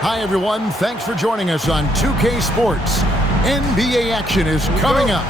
Hi, everyone. Thanks for joining us on 2K Sports. NBA action is coming up.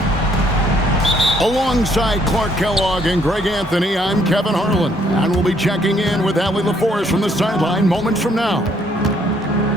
Alongside Clark Kellogg and Greg Anthony, I'm Kevin Harlan, and we'll be checking in with Allie LaForest from the sideline moments from now.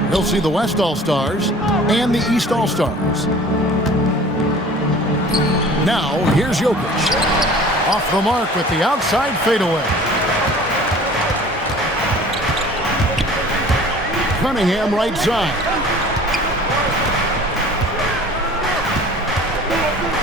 He'll see the West All-Stars and the East All-Stars. Now, here's Jokic. Off the mark with the outside fadeaway. Cunningham right side.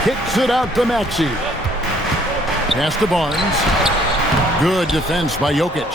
Kicks it out to Maxey. Pass to Barnes. Good defense by Jokic.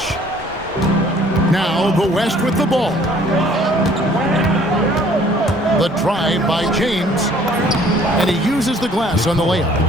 Now the West with the ball. The drive by James. And he uses the glass on the layup.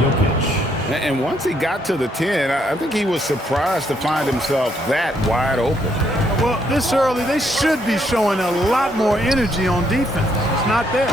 And once he got to the 10, I think he was surprised to find himself that wide open. Well, this early, they should be showing a lot more energy on defense. It's not there.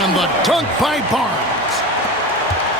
And the dunk by Barnes.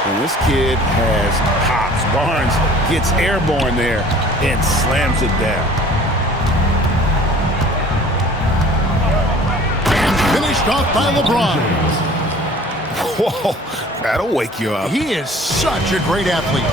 And this kid has hops. Barnes gets airborne there and slams it down. And finished off by LeBron. Whoa, that'll wake you up. He is such a great athlete.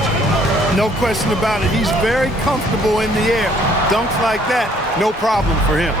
No question about it. He's very comfortable in the air. Dunks like that, no problem for him.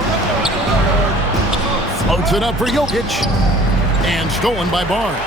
Floats it up for Jokic. And stolen by Barnes.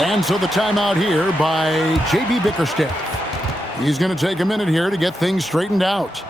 And so the timeout here by J.B. Bickerstaff. He's going to take a minute here to get things straightened out.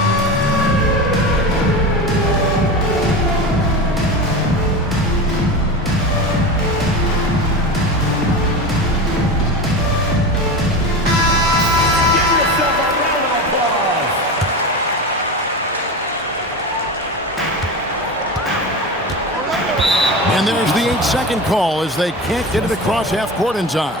And there's the 8-second call as they can't get it across half court in time.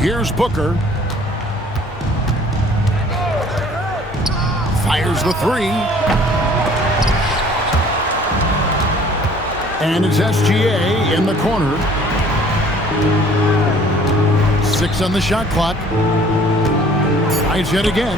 Here's Booker. Fires the three. And it's SGA in the corner. 6 on the shot clock. Tries yet again.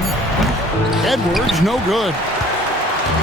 Edwards, no good.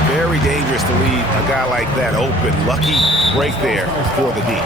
Very dangerous to leave a guy like that open. Lucky break there for the D.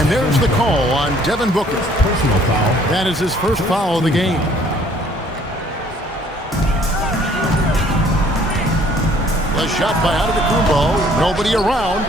And there's the call on Devin Booker. Personal foul. That is his first foul of the game. The shot by Antetokounmpo. Nobody around.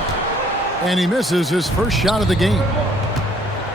And he misses his first shot of the game.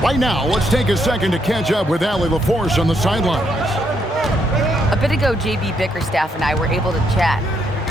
Right now, let's take a second to catch up with Allie LaForce on the sidelines. A bit ago, JB Bickerstaff and I were able to chat.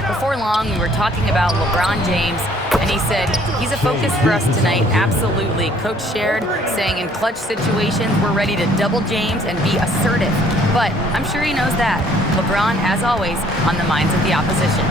Before long, we were talking about LeBron James, and he said, he's a focus for us tonight, absolutely. Coach shared, saying in clutch situations, we're ready to double James and be assertive. But I'm sure he knows that. LeBron, as always, on the minds of the opposition.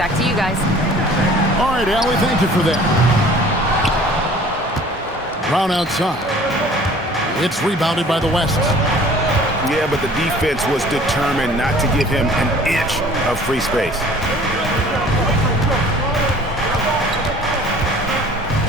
Back to you guys. All right, Allie, thank you for that. Brown outside. It's rebounded by the West. Yeah, but the defense was determined not to give him an inch of free space.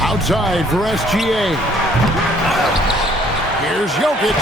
Outside for SGA. Here's Jokic.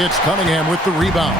It's Cunningham with the rebound.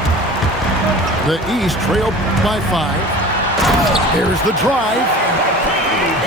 The East trailed by 5. Here's the drive.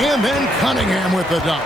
And then Cunningham with the dunk.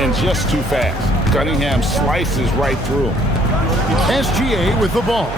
And just too fast. Cunningham slices right through him. SGA with the ball.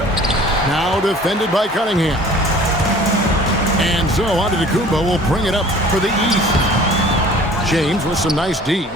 Now defended by Cunningham. And so Antetokounmpo will bring it up for the East. James with some nice D.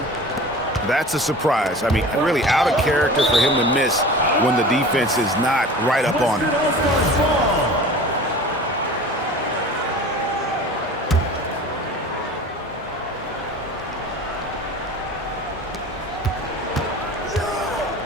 That's a surprise. I mean, really out of character for him to miss when the defense is not right up on him.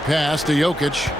Pass to Jokic.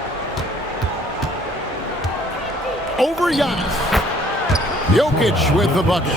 Over Giannis. Jokic with the bucket.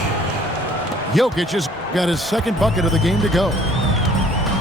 Jokic has got his second bucket of the game to go.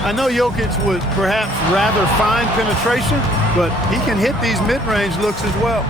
I know Jokic would perhaps rather find penetration, but he can hit these mid-range looks as well.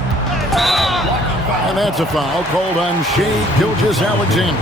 And that's a foul called on Shai Gilgeous-Alexander.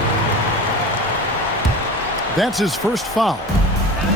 That's his first foul.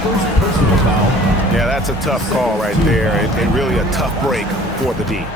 First personal foul. Yeah, that's a tough call right there, and really a tough break for the D.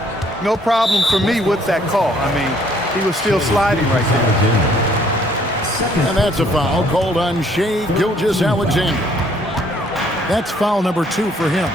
No problem for me with that call. I mean, he was still sliding right there. And that's a foul called on Shai Gilgeous-Alexander. That's foul number 2 for him.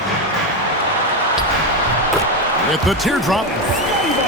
With the teardrop,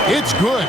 it's good.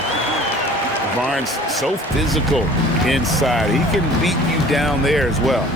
Barnes so physical inside. He can beat you down there as well.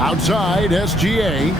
Outside, SGA.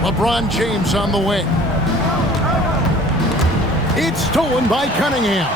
LeBron James on the wing. It's stolen by Cunningham.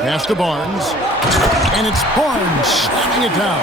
Pass to Barnes. And it's Barnes slamming it down.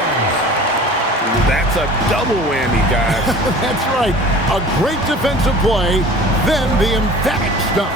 That's a double whammy, guys. That's right. A great defensive play, then the emphatic stuff.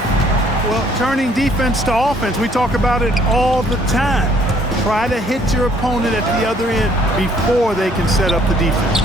Well, turning defense to offense, we talk about it all the time. Try to hit your opponent at the other end before they can set up the defense.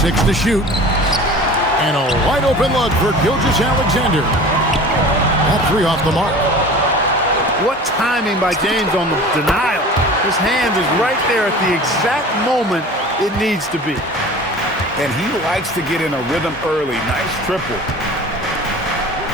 6 to shoot. And a wide open look for Gilgeous-Alexander. That 3 off the mark. What timing by James on the denial. His hand is right there at the exact moment it needs to be. And he likes to get in a rhythm early. Nice triple.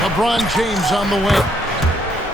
LeBron James on the wing.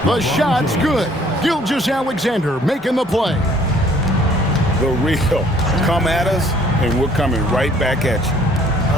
The shot's good. Gilgeous-Alexander making the play. The real. Come at us, and we're coming right back at you.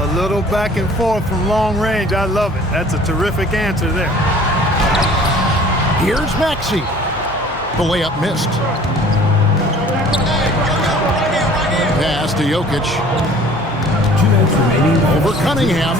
A little back and forth from long range. I love it. That's a terrific answer there. Here's Maxey. The layup missed. Pass to Jokic. 2 minutes remaining. Over Cunningham.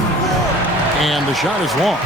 And the shot is long.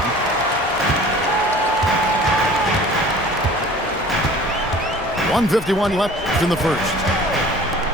.151 left in the first.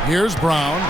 Here's Brown.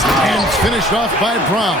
And it's finished off by Brown.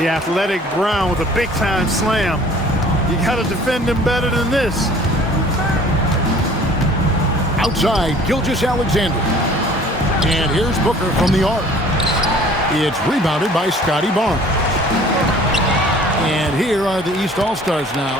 The athletic Brown with a big-time slam. You got to defend him better than this. Outside, Gilgeous-Alexander. And here's Booker from the arc. It's rebounded by Scotty Barnes. And here are the East All-Stars now.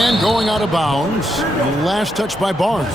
And going out of bounds. Last touch by Barnes.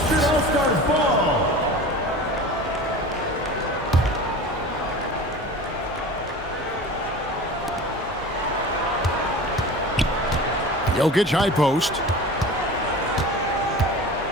Jokic high post.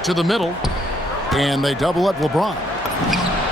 To the middle. And they double up LeBron.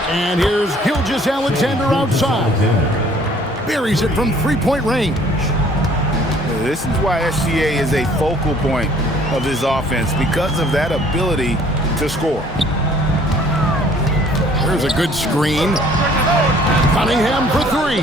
And here's Gilgeous-Alexander outside. Buries it from three-point range. This is why SGA is a focal point of this offense, because of that ability to score. There's a good screen. Cunningham for three.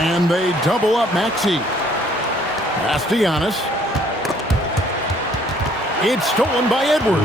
And they double up Maxey. Pass to Giannis. It's stolen by Edwards.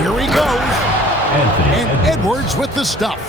Here he goes. And Edwards with the stuff.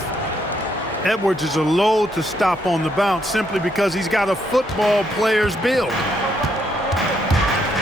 Edwards is a load to stop on the bounce simply because he's got a football player's build.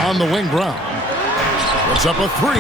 On the wing, Brown. Puts up a three.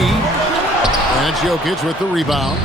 And Jokic with the rebound.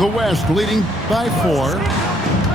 The West leading by 4.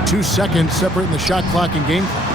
2 seconds separating the shot clock and game clock.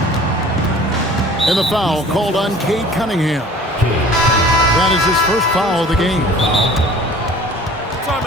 And the foul called on Cade Cunningham. That is his first foul of the game.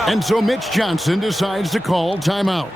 And so Mitch Johnson decides to call timeout.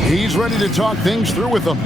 He's ready to talk things through with them.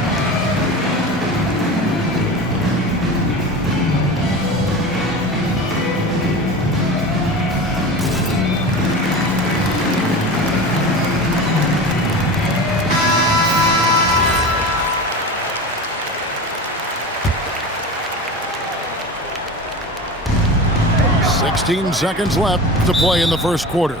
Seconds left to play in the first quarter.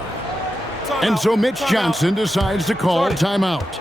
And so Mitch Johnson decides to call timeout.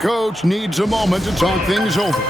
Coach needs a moment to talk things over.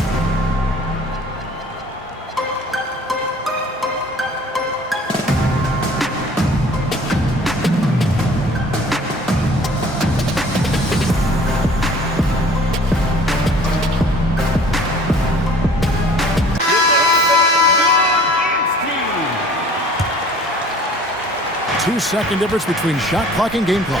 Second difference between shot clock and game clock.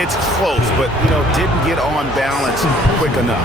It's close, but didn't get on balance quick enough.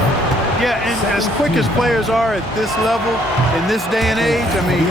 Yeah, and as quick as players are at this level, in this day and age, I mean,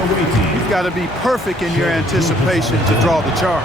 you've got to be perfect in your anticipation to draw the charge.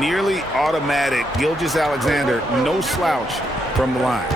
Nearly automatic. Gilgeous-Alexander, no slouch from the line.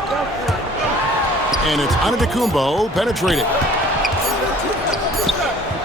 And it's Antetokounmpo penetrated.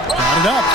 Got it up.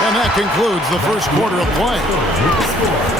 And that concludes the first quarter of play.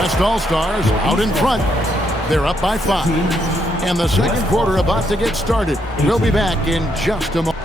West All-Stars out in front. They're up by 5. And the second quarter about to get started. We'll be back in just a moment.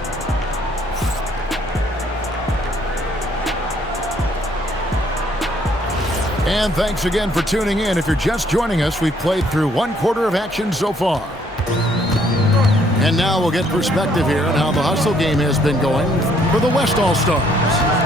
And thanks again for tuning in. If you're just joining us, we've played through one quarter of action so far. And now we'll get perspective here on how the hustle game has been going for the West All-Stars.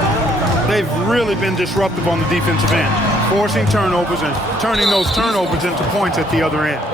They've really been disruptive on the defensive end, forcing turnovers and turning those turnovers into points at the other end.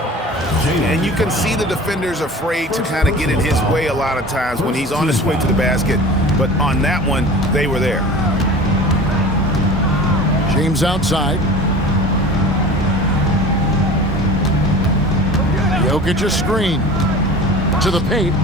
And you can see the defenders afraid to kind of get in his way a lot of times when he's on his way to the basket. But on that one, they were there. James outside. Jokic a screen to the paint.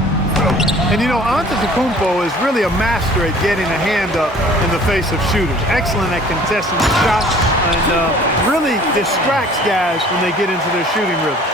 And Antetokounmpo is really a master at getting a hand up in the face of shooters. Excellent at contesting the shot and really distracts guys when they get into their shooting rhythm.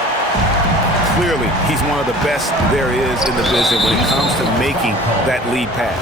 Clearly, he's one of the best there is in the business when it comes to making that lead pass.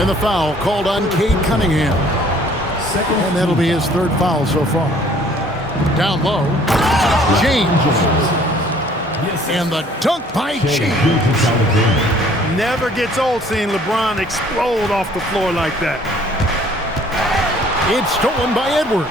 And the foul called on Cade Cunningham. And that'll be his third foul so far. Down low, James. And the dunk by James. Never gets old seeing LeBron explode off the floor like that. It's stolen by Edwards.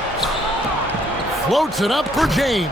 Floats it up for James.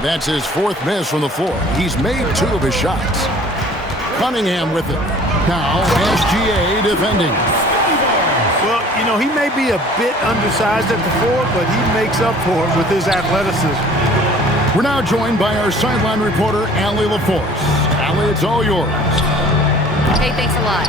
That's his fourth miss from the floor. He's made 2 of his shots. Cunningham with it. Now SGA defending. Well, you know, he may be a bit undersized at the 4, but he makes up for it with his athleticism. We're now joined by our sideline reporter, Allie LaForce. Allie, it's all yours. Hey, thanks a lot.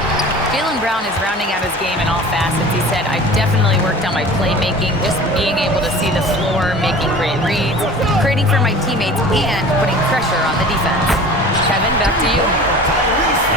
Jaylen Brown is rounding out his game in all facets. He said, I've definitely worked on my playmaking, just being able to see the floor, making great reads, creating for my teammates, and putting pressure on the defense. Kevin, back to you.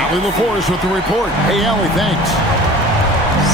Allie LaForce with the report. Hey, Allie, thanks.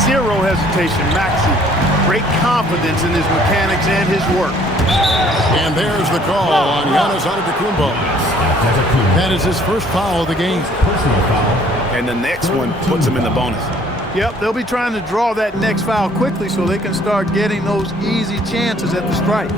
Zero hesitation, Maxey. Great confidence in his mechanics and his work. And there's the call on Giannis Antetokounmpo. That is his first foul of the game. Personal foul. And the next one puts him in the bonus. Yep, they'll be trying to draw that next foul quickly so they can start getting those easy chances at the stripe.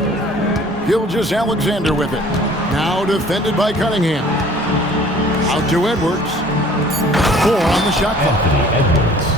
Gilgeous-Alexander with it. Now defended by Cunningham. Out to Edwards. 4 on the shot clock.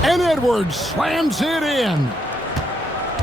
And Edwards slams it in.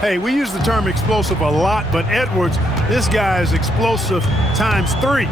Hey, we use the term explosive a lot, but Edwards, this guy is explosive times 3.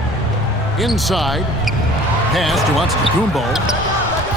Inside. Pass to Antetokounmpo.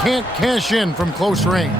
Can't cash in from close range.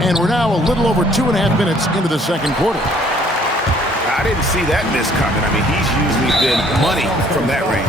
And we're now a little over 2.5 minutes into the second quarter. I didn't see that miss coming. I mean, he's usually been money from that range.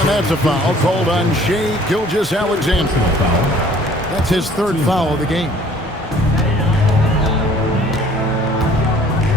And that's a foul called on Shai Gilgeous-Alexander. That's his 3rd foul of the game.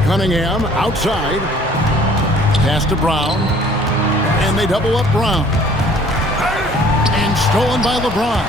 Cunningham outside. Pass to Brown. And they double up Brown. And stolen by LeBron.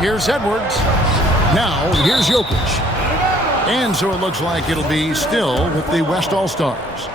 Here's Edwards. Now, here's Jokic. And so it looks like it'll be still with the West All-Stars.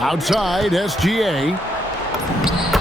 Outside, SGA.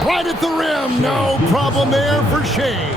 Right at the rim. No problem there for Shai.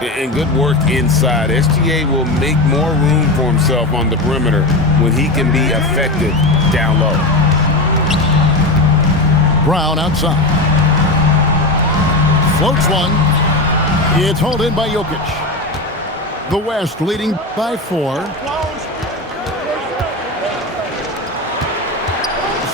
And good work inside. SGA will make more room for himself on the perimeter when he can be effective down low. Brown outside. Floats one. It's hauled in by Jokic. The West leading by 4.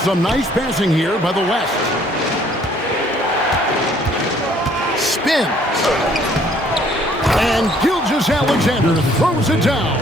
Some nice passing here by the West. Spins. And Gilgeous-Alexander throws it down.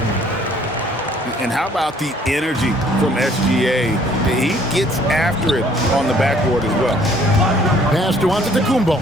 And how about the energy from SGA? He gets after it on the backboard as well. Pass to Antetokounmpo.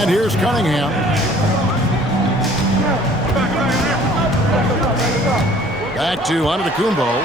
And here's Cunningham. Back to Antetokounmpo.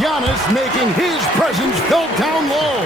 Giannis making his presence felt down low.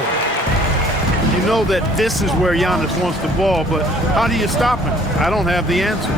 You know that this is where Giannis wants the ball, but how do you stop him? I don't have the answer.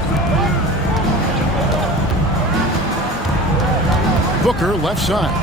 Booker left side.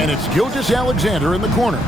And it's Gilgeous-Alexander in the corner.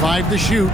5 to shoot.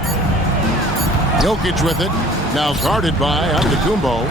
Jokic with it. Now guarded by Antetokounmpo.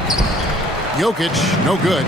Jokic, no good.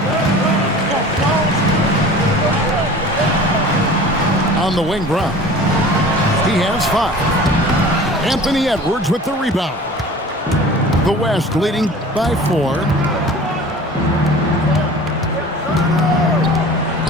On the wing, Brown. He has 5. Anthony Edwards with the rebound. The West leading by 4.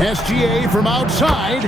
SGA from outside.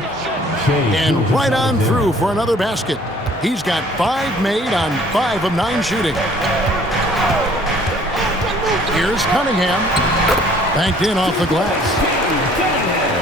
And right on through for another basket. He's got 5 made on 5 of 9 shooting. Here's Cunningham. Banked in off the glass.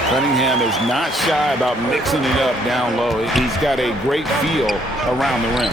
Cunningham is not shy about mixing it up down low. He's got a great feel around the rim.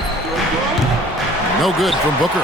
No good from Booker.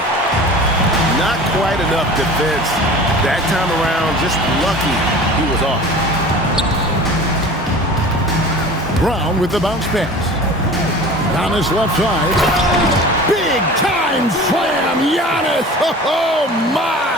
Not quite enough defense. That time around, just lucky he was off. Brown with the bounce pass. Giannis left side. Big time slam, Giannis. Oh, my.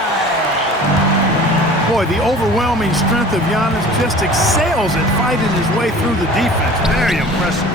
Boy, the overwhelming strength of Giannis just excels at fighting his way through the defense. Very impressive.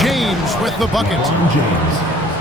James with the bucket. LeBron James.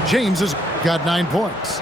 James has got 9 points.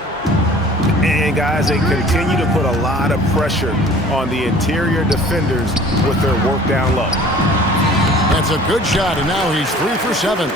And guys, they continue to put a lot of pressure on the interior defenders with their work down low. That's a good shot, and now he's 3 for 7.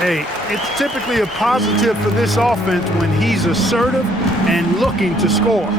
Hey, it's typically a positive for this offense when he's assertive and looking to score.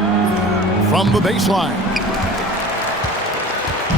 From the baseline.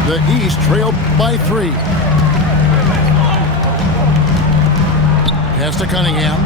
The East trailed by 3. Pass to Cunningham.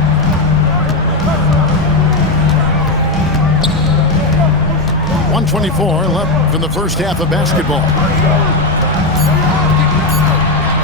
.124 left in the first half of basketball.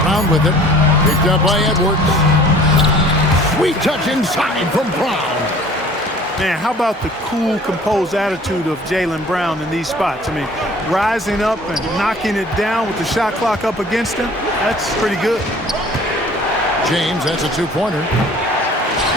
Brown with it. Picked up by Edwards. Sweet touch inside from Brown. Man, how about the cool, composed attitude of Jaylen Brown in these spots? I mean, rising up and knocking it down with the shot clock up against him, that's pretty good. James, that's a 2-pointer.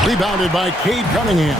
Rebounded by Cade Cunningham.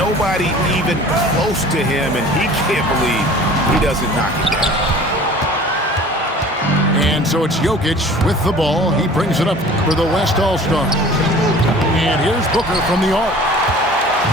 Nobody even close to him, and he can't believe he doesn't knock it down. And so it's Jokic with the ball. He brings it up for the West All-Stars. And here's Booker from the arc.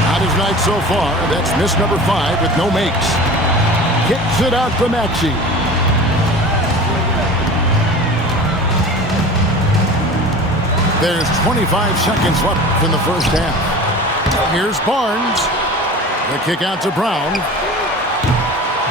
Not his night so far. That's miss number 5 with no makes. Kicks it out to Maxey. There's 25 seconds left in the first half. Here's Barnes. The kick out to Brown.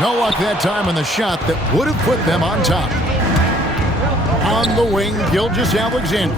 No luck that time on the shot that would have put them on top. On the wing, Gilgeous-Alexander.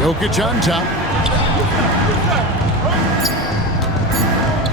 Jokic on top.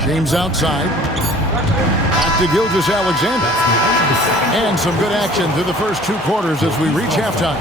James outside. Back to Gilgeous-Alexander. And some good action through the first 2 quarters as we reach halftime.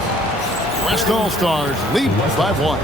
West All-Stars lead by 1.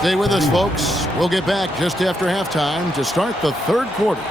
Stay with us, folks. We'll get back just after halftime to start the third quarter.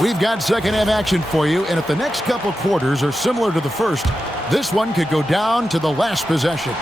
We've got second half action for you, and if the next couple quarters are similar to the first, this one could go down to the last possession.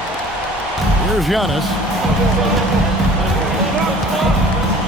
Here's Giannis.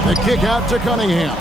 The kick out to Cunningham.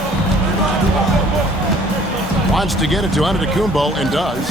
Wants to get it to Antetokounmpo and does.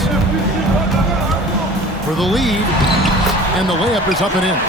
For the lead, and the layup is up and in.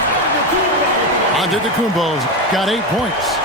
Antetokounmpo's got 8 points.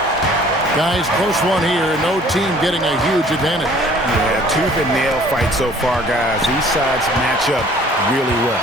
Guys, close one here. No team getting a huge advantage. Yeah, tooth and nail fight so far, guys. These sides match up really well.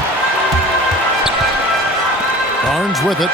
Barnes with it.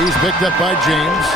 He's picked up by James.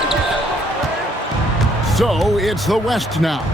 So it's the West now.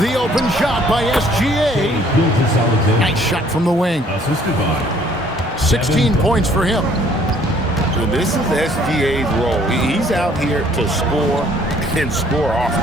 The open shot by SGA. Nice shot from the wing. Assisted by 16 points for him. And this is SGA's role. He's out here to score and score often.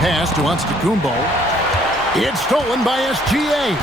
Pass to Antetokounmpo. It's stolen by SGA.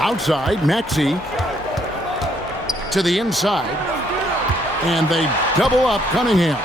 Outside, Maxey to the inside. And they double up Cunningham.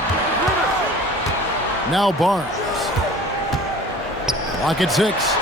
Now Barnes. Clock at 6.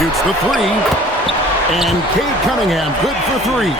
Shoots the 3. And Cade Cunningham good for 3.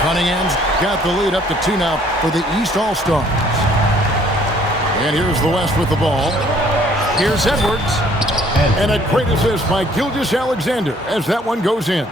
Cunningham's got the lead up to 2 now for the East All-Stars. And here's the West with the ball. Here's Edwards. And a great assist by Gilgeous-Alexander as that one goes in.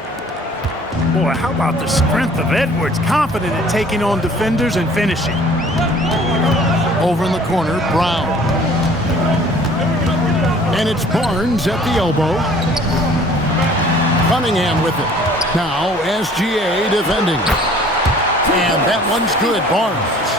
Boy, how about the strength of Edwards, confident in taking on defenders and finishing. Over in the corner, Brown. And it's Barnes at the elbow. Cunningham with it. Now SGA defending. And that one's good, Barnes.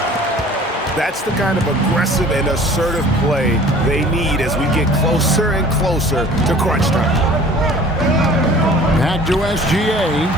That's the kind of aggressive and assertive play they need as we get closer and closer to crunch time. Back to SGA.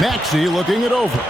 Maxey looking it over.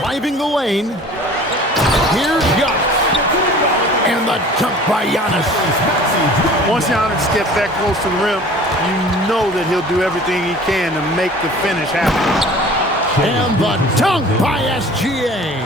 Driving the lane. Here's Giannis. And the dunk by Giannis. Once Giannis gets that close to the rim, you know that he'll do everything he can to make the finish happen. And the dunk by SGA.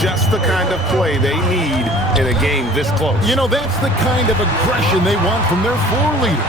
Just the kind of play they need in a game this close. You know, that's the kind of aggression they want from their floor leader.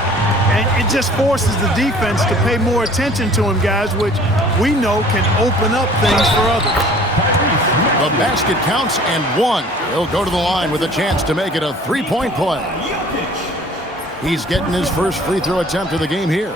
And it just forces the defense to pay more attention to him, guys, which we know can open up things for others. The basket counts and one. He'll go to the line with a chance to make it a three-point play. He's getting his first free throw attempt of the game here.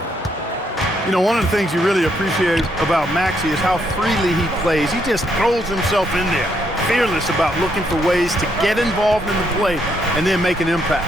You know, one of the things you really appreciate about Maxey is how freely he plays. He just throws himself in there, fearless about looking for ways to get involved in the play and then make an impact.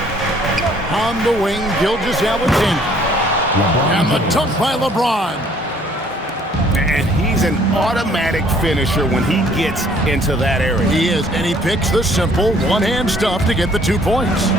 On the wing, Gilgeous-Alexander. And the dunk by LeBron. And he's an automatic finisher when he gets into that area. He is, and he picks the simple one-hand stuff to get the 2 points.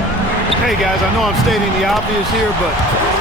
Hey, guys, I know I'm stating the obvious here, but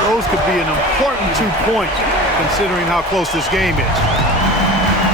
those could be an important 2 points considering how close this game is.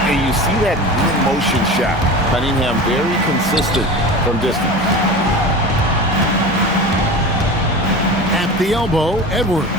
And you see that in-motion shot. Cunningham very consistent from distance. At the elbow, Edwards.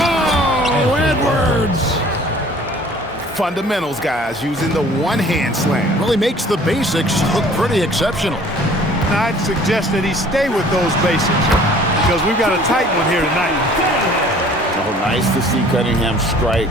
Oh, Edwards! Fundamentals, guys, using the one-hand slam. Really makes the basics look pretty exceptional. I'd suggest that he stay with those basics because we've got a tight one here tonight. Oh, nice to see Cunningham strike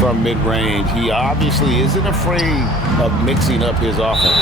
from mid-range. He obviously isn't afraid of mixing up his offense.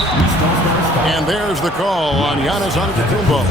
And there's the call on Giannis Antetokounmpo.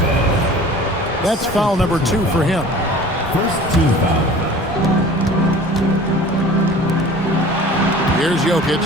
That's foul number 2 for him. First team foul. Here's Jokic.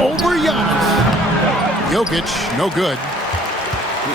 Over Giannis. Jokic, no good.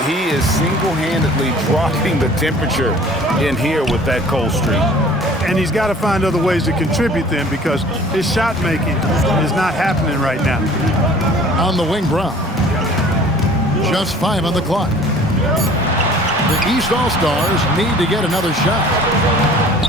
He is single-handedly dropping the temperature in here with that cold streak. And he's got to find other ways to contribute then because his shot making is not happening right now. On the wing, Brown. Just 5 on the clock. The East All-Stars need to get another shot.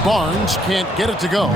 Barnes can't get it to go.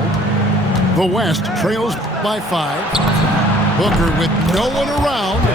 The West trails by 5. Booker with no one around.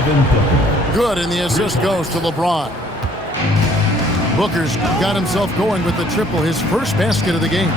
Good, and the assist goes to LeBron. Booker's got himself going with the triple, his first basket of the game.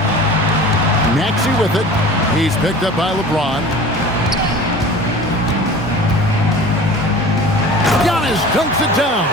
Maxey with it. He's picked up by LeBron. Giannis dunks it down.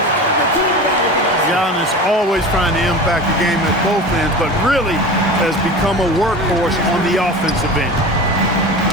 Giannis always trying to impact the game at both ends, but really has become a workhorse on the offensive end.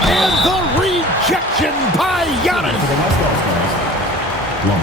And the rejection by Giannis.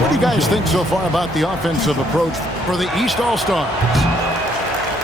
What do you guys think so far about the offensive approach for the East All-Stars?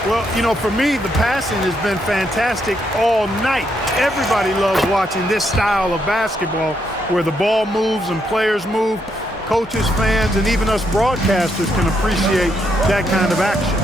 Well, you know, for me, the passing has been fantastic all night. Everybody loves watching this style of basketball where the ball moves and players move. Coaches, fans, and even us broadcasters can appreciate that kind of action.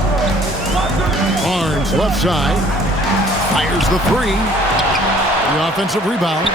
Barnes, left side, fires the 3. The offensive rebound.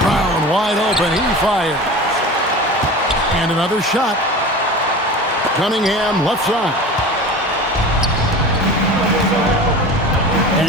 Brown wide open, he fires. And another shot. Cunningham, left side.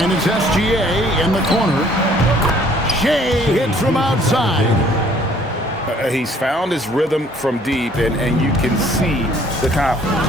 And it's SGA in the corner. Shea hits from outside. He's found his rhythm from deep, and you can see the confidence.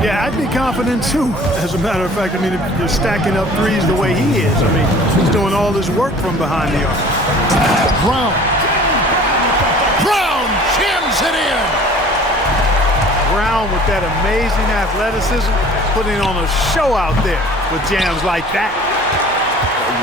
Yeah, I'd be confident too. As a matter of fact, I mean, if you're stacking up threes the way he is, I mean, he's doing all this work from behind the arc. Brown jams it in. Brown with that amazing athleticism, putting on a show out there with jams like that.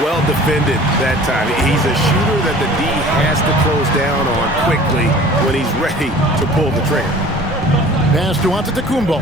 Well defended that time. He's a shooter that the D has to close down on quickly when he's ready to pull the trigger. Pass to Antetokounmpo.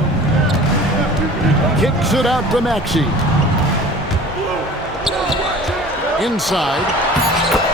Kicks it out to Maxey. Inside.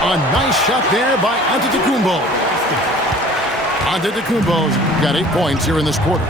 A nice shot there by Antetokounmpo. Antetokounmpo's got 8 points here in this quarter.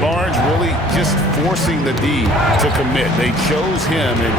Barnes really just forcing the D to commit. They chose him, and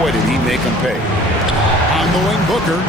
boy, did he make him pay. On the wing, Booker.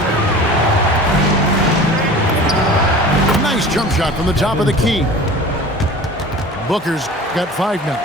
Nice jump shot from the top of the key. Booker's got 5 now.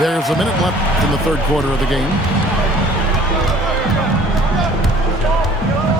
There's a minute left in the third quarter of the game.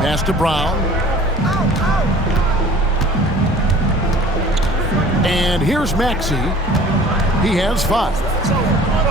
Pass to Brown. And here's Maxey. He has 5.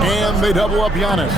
And they double up Giannis.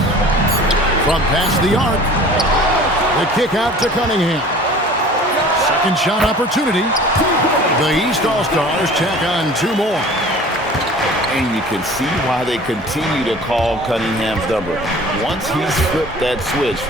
From past the arc. The kick out to Cunningham. Second shot opportunity. The East All-Stars tack on 2 more. And you can see why they continue to call Cunningham's number. Once he's flipped that switch,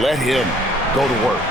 let him go to work.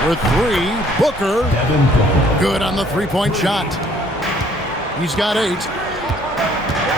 For three, Booker. Devin Booker. Good on the three-point shot. He's got 8.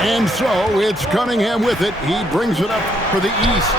And so it's Cunningham with it. He brings it up for the East.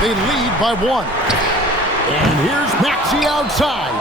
They lead by 1. And here's Maxey outside.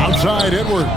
Outside Edwards.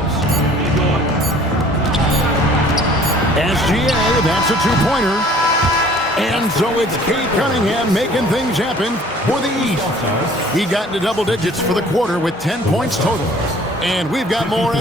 SGA, that's a two-pointer. And so it's Cade Cunningham making things happen for the East. He got into double digits for the quarter with 10 points total. And we've got more.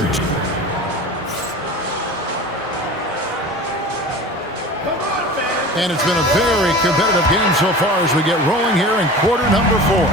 And it's been a very competitive game so far as we get rolling here in quarter number 4.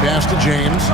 Pass to James.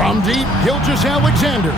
From deep, Gilgeous-Alexander.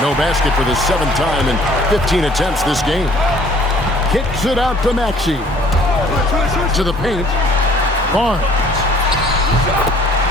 No basket for the 7th time in 15 attempts this game. Kicks it out to Maxey. To the paint. Barnes.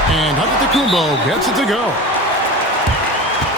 And Antetokounmpo gets it to go.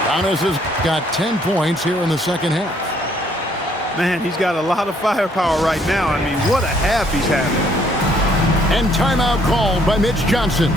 Giannis has got 10 points here in the second half. Man, he's got a lot of firepower right now. I mean, what a half he's having. And timeout called by Mitch Johnson.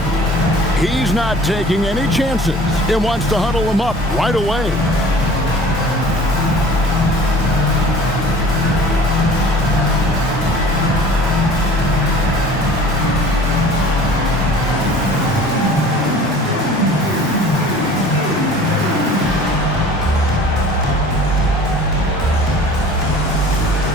He's not taking any chances. He wants to huddle him up right away.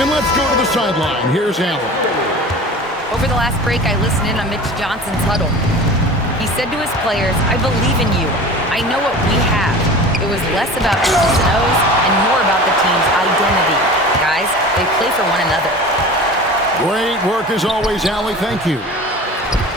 And let's go to the sideline. Here's Allen. Over the last break, I listened in on Mitch Johnson's huddle. He said to his players, "I believe in you. I know what we have." It was less about X's and O's and more about the team's identity. Guys, they play for one another. Great work as always, Allie. Thank you.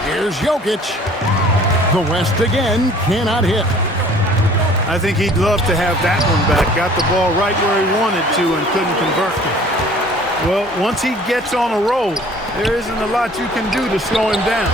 Here's Jokic. The West again cannot hit. I think he'd love to have that one back. Got the ball right where he wanted to and couldn't convert. Well, once he gets on a roll, there isn't a lot you can do to slow him down.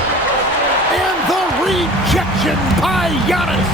And the rejection by Giannis.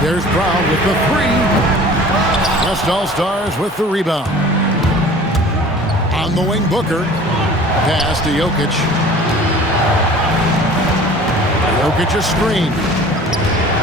There's Brown with the 3. West All-Stars with the rebound. On the wing, Booker. Pass to Jokic. Jokic a screen.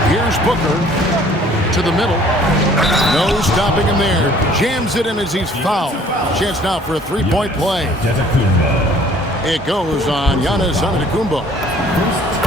Here's Booker. To the middle. No stopping him there. Jams it in as he's fouled. Chance now for a three-point play. It goes on Giannis Antetokounmpo.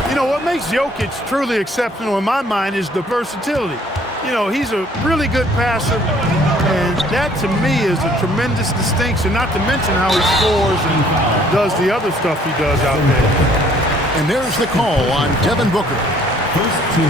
You know, what makes Jokic truly exceptional in my mind is the versatility. You know, he's a really good passer, and that to me is a tremendous distinction, not to mention how he scores and does the other stuff he does out there. And there's the call on Devin Booker.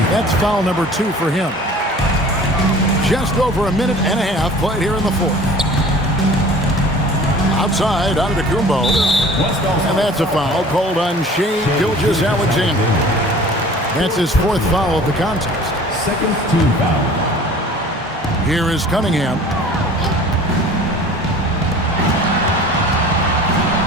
That's foul number 2 for him. Just over a minute and a half played here in the 4th. Outside, Antetokounmpo. And that's a foul called on Shai Gilgeous-Alexander. That's his 4th foul of the contest. Second team foul. Here is Cunningham.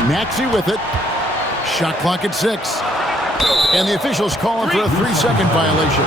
Maxey with it. Shot clock at 6. And the officials calling for a 3-second violation.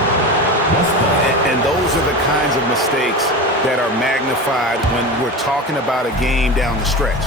And those are the kinds of mistakes that are magnified when we're talking about a game down the stretch.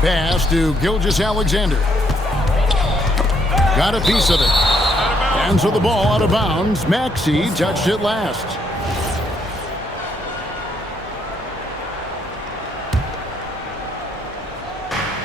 Pass to Gilgeous-Alexander. Got a piece of it. And so the ball out of bounds. Maxey touched it last.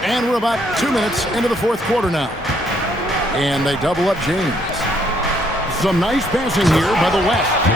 And we're about 2 minutes into the 4th quarter now. And they double up James. Some nice passing here by the West.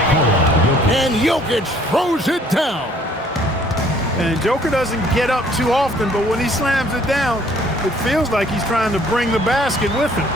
And Jokic throws it down. And Joker doesn't get up too often, but when he slams it down, it feels like he's trying to bring the basket with him.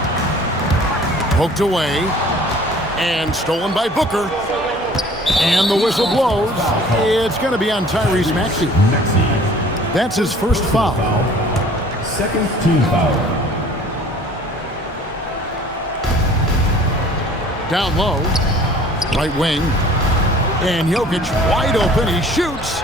Poked away. And stolen by Booker. And the whistle blows. It's going to be on Tyrese Maxey. That's his first foul. Second team foul. Down low. Right wing. And Jokic wide open. He shoots.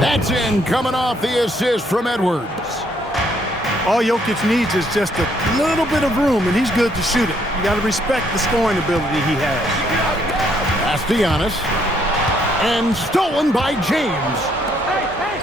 That's in, coming off the assist from Edwards. All Jokic needs is just a little bit of room, and he's good to shoot it. You got to respect the scoring ability he has. Pass to Giannis. And stolen by James.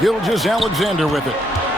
Gilgeous-Alexander with it.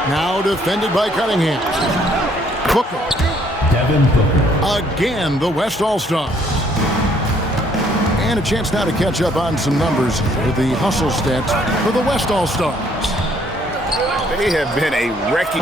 Now defended by Cunningham. Booker. Devin Booker. Again, the West All-Stars. And a chance now to catch up on some numbers with the hustle stats for the West All-Stars. They have been a wrecking.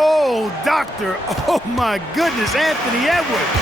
Oh, doctor. Oh, my goodness. Anthony Edwards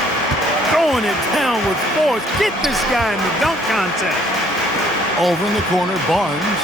throwing it down with force. Get this guy in the dunk contest. Over in the corner, Barnes.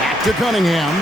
Back to Cunningham.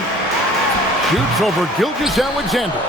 Shoots over Gilgeous-Alexander.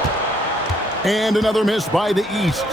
And another miss by the East.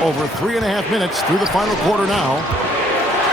Over 3.5 minutes through the final quarter now.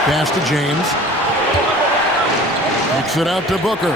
Pass to James. Kicks it out to Booker.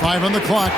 5 on the clock.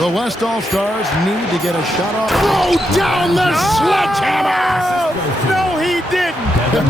The West All-Stars need to get a shot off. Throw down the sledgehammer! No, he didn't.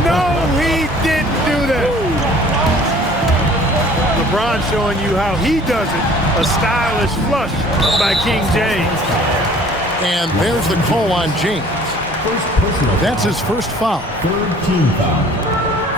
No, he didn't do that. LeBron showing you how he does it. A stylish flush by King James. And there's the call on James. That's his first foul. Third team foul.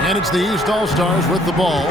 And it's the East All-Stars with the ball.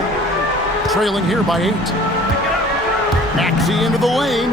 Trailing here by 8. Maxey into the lane.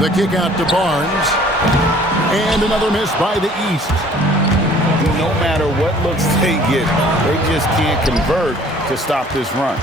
The kick out to Barnes. And another miss by the East. No matter what looks they get, they just can't convert to stop this run.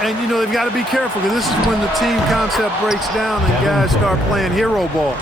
And, you know, they've got to be careful because this is when the team concept breaks down and guys start playing hero ball.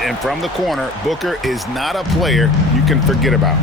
And from the corner, Booker is not a player you can forget about.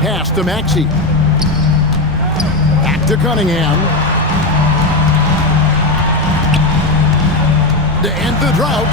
Pass to Maxey. Back to Cunningham. To end the drought.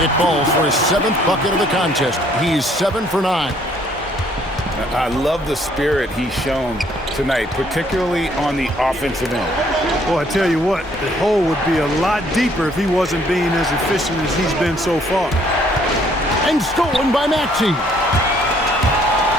It falls for his 7th bucket of the contest. He's 7 for 9. I love the spirit he's shown tonight, particularly on the offensive end. Well, I tell you what, the hole would be a lot deeper if he wasn't being as efficient as he's been so far. And stolen by Maxey.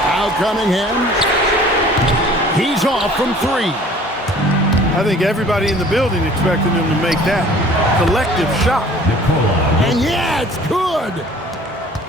Now Cunningham. He's off from 3. I think everybody in the building expected him to make that collective shot. And yeah, it's good.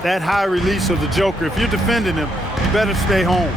That high release of the Joker, if you're defending him, you better stay home.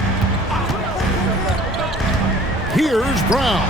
Here's Brown.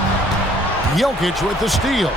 Jokic with the steal.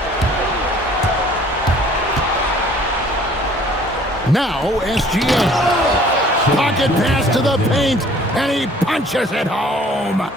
Now SGA. Pocket pass to the paint, and he punches it home.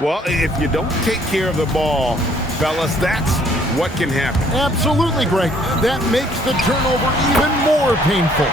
Well, if you don't take care of the ball, fellas, that's what can happen. Absolutely, Greg. That makes the turnover even more painful.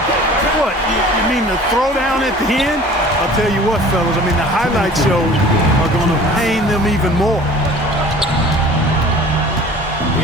What, you mean the throwdown at the end? I'll tell you what, fellas, I mean, the highlight shows are going to pain them even more.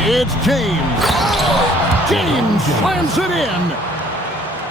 It's James. James slams it in.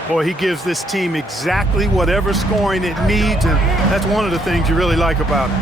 Boy, he gives this team exactly whatever scoring it needs, and that's one of the things you really like about him.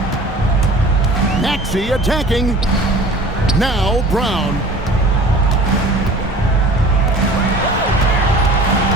Maxey attacking. Now Brown.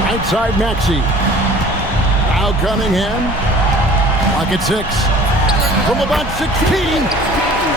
Right side Maxey. Now Cunningham. Pocket 6. From about 16.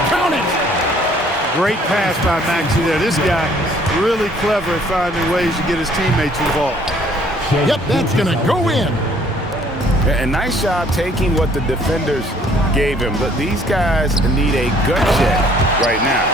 Count it. Great pass by Maxey there. This guy really clever at finding ways to get his teammates involved. Yep, that's going to go in. And nice job taking what the defenders gave him. But these guys need a gut check right now.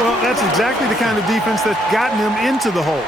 Well, that's exactly the kind of defense that's gotten him into the hole.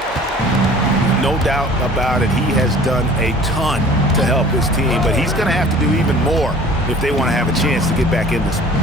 No doubt about it. He has done a ton to help his team, but he's going to have to do even more if they want to have a chance to get back in this one.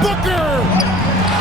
Booker!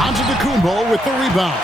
Antetokounmpo with the rebound.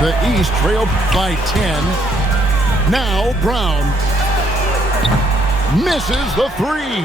The East trailed by 10. Now Brown misses the 3.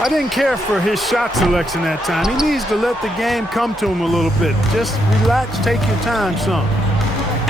I didn't care for his shot selection that time. He needs to let the game come to him a little bit. Just relax, take your time, son.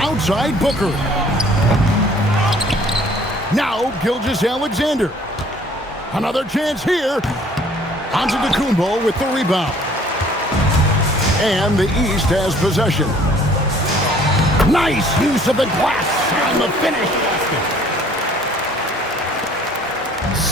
Outside Booker. Now Gilgeous-Alexander. Another chance here. Antetokounmpo with the rebound. And the East has possession. Nice use of the glass on the finish.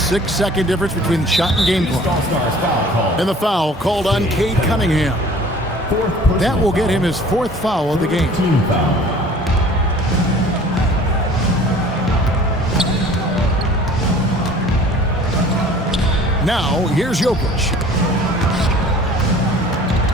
6-second difference between the shot and game clock. And the foul called on Cade Cunningham. That will get him his 4th foul of the game. Now, here's Jokic.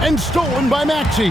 And stolen by Maxey.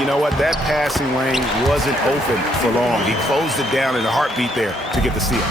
You know what? That passing lane wasn't open for long. He closed it down in a heartbeat there to get the steal.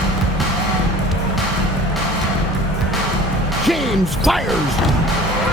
James fires.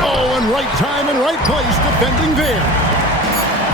Oh, and right time and right place defending there.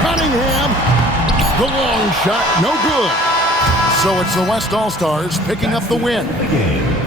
Cunningham. The long shot, no good. So it's the West All-Stars picking up the win.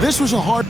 This was a hard...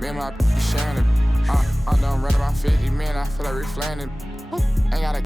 Me and my sharing it. I done run about 50, man. I feel like reflating. Ain't gotta